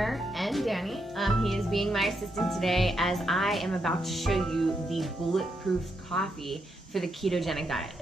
partner and Danny. He is being my assistant today as I am about to show you the Bulletproof coffee for the ketogenic diet.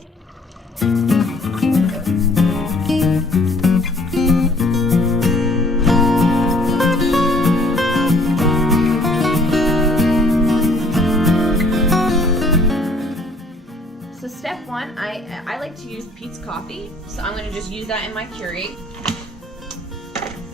So step one, I like to use Peet's coffee, so I'm going to just use that in my Keurig.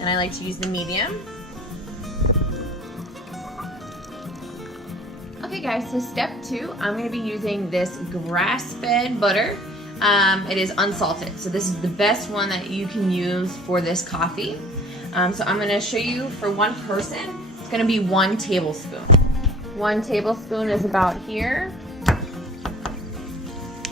And I like to use the medium. Okay guys, so step two, I'm going to be using this grass-fed butter. It is unsalted, so this is the best one that you can use for this coffee. So I'm going to show you for one person, it's going to be 1 tablespoon. 1 tablespoon is about here. I'm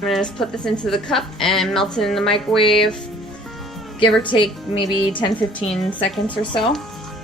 going to just put this into the cup and melt it in the microwave. Give or take maybe 10-15 seconds or so.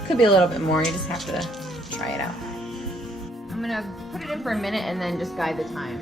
Could be a little bit more, you just have to try it out. I'm going to put it in for a minute and then just guide the time.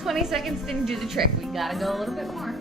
20 seconds didn't do the trick, we gotta go a little bit more.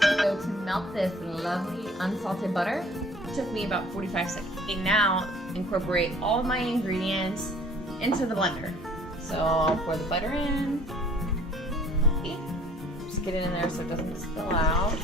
So to melt this lovely unsalted butter, it took me about 45 seconds. I now incorporate all of my ingredients into the blender. So I'll pour the butter in. Just get it in there so it doesn't spill out.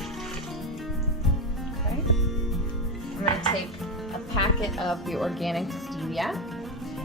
Okay. I'm going to take a packet of the organic stevia.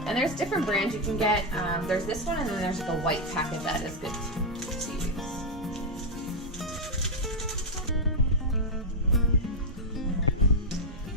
And there's different brands you can get. There's this one and then there's like a white packet that is good to use.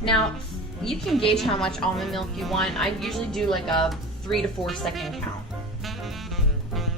Now, you can gauge how much almond milk you want. I usually do like a 3 to 4 second count.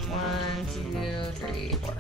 1, 2, 3, 4.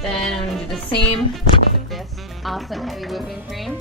Then I'm going to do the same with this awesome heavy whipping cream.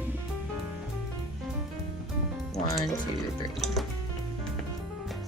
1, 2, 3.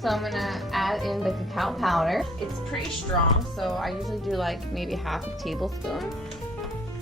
So I'm going to add in the cacao powder. It's pretty strong, so I usually do like maybe half a tablespoon.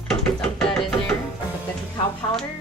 Dump that in there. The cacao powder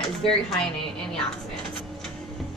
is very high in antioxidants.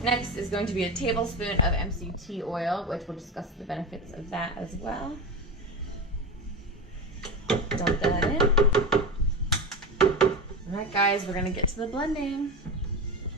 Next is going to be a tablespoon of MCT oil, which we'll discuss the benefits of that as well. Dump that in. Alright guys, we're going to get to the blending.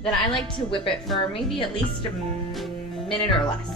Then I like to whip it for maybe at least a minute or less.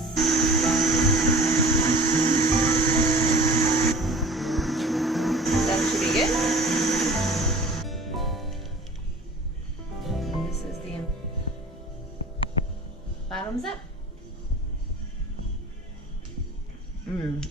That should be good. And this is the bottoms up.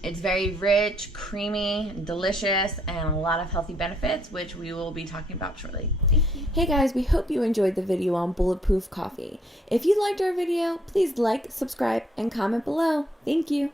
It's very rich, creamy, delicious, and a lot of healthy benefits, which we will be talking about shortly. Thank you. Hey guys, we hope you enjoyed the video on Bulletproof Coffee. If you liked our video, please like, subscribe, and comment below. Thank you.